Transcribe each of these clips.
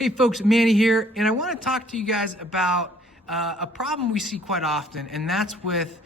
Hey folks, Manny here, and I want to talk to you guys about a problem we see quite often, and that's with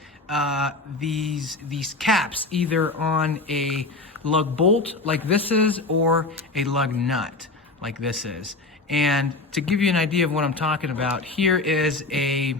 these caps, either on a lug bolt like this is, or a lug nut like this is. And to give you an idea of what I'm talking about, here is a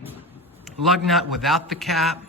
lug nut without the cap.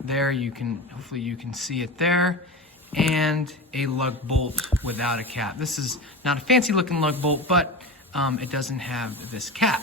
There, hopefully you can see it there. And a lug bolt without a cap. This is not a fancy looking lug bolt, but it doesn't have this cap.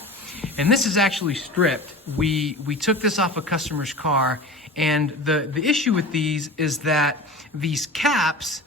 And this is actually stripped. We took this off a customer's car, and the issue with these is that these caps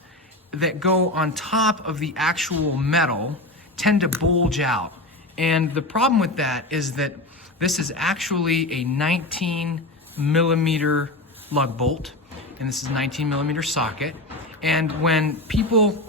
that go on top of the actual metal tend to bulge out. And the problem with that is that this is actually a 19 millimeter lug bolt, and this is 19 millimeter socket. And when people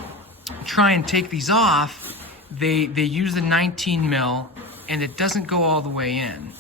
try and take these off, they use the 19 mil and it doesn't go all the way in.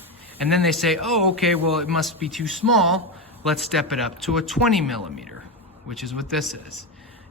And then they say, oh, okay, well, it must be too small. Let's step it up to a 20 millimeter, which is what this is.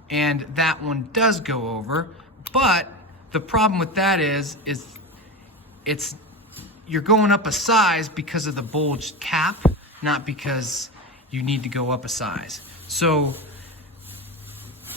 And that one does go over, but the problem with that is you're going up a size because of the bulged cap, not because you need to go up a size. So,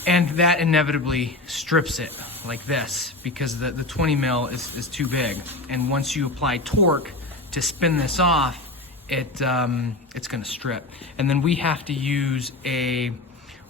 and that inevitably strips it like this because the 20 mil is too big. And once you apply torque to spin this off, it's gonna strip. And then we have to use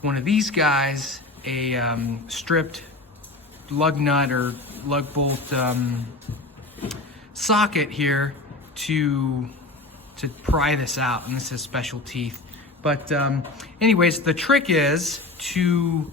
one of these guys, a stripped lug nut or lug bolt socket here to pry this out. And this has special teeth. But anyways, the trick is to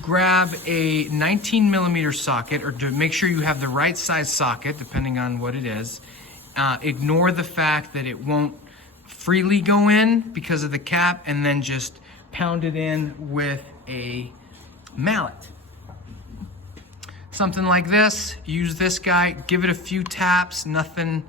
grab a 19 millimeter socket, or to make sure you have the right size socket, depending on what it is. Ignore the fact that it won't freely go in because of the cap, and then just pound it in with a mallet. Something like this, use this guy, give it a few taps, nothing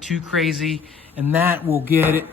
too crazy, and that will get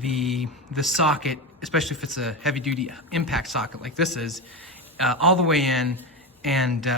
the socket, especially if it's a heavy duty impact socket like this is, all the way in and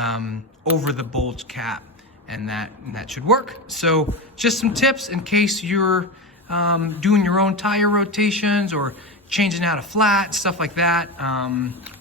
over the bulge cap, and that should work. So just some tips in case you're doing your own tire rotations or changing out a flat, stuff like that.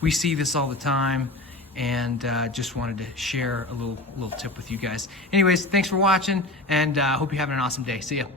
We see this all the time, and just wanted to share a little tip with you guys. Anyways, thanks for watching, and hope you're having an awesome day. See ya.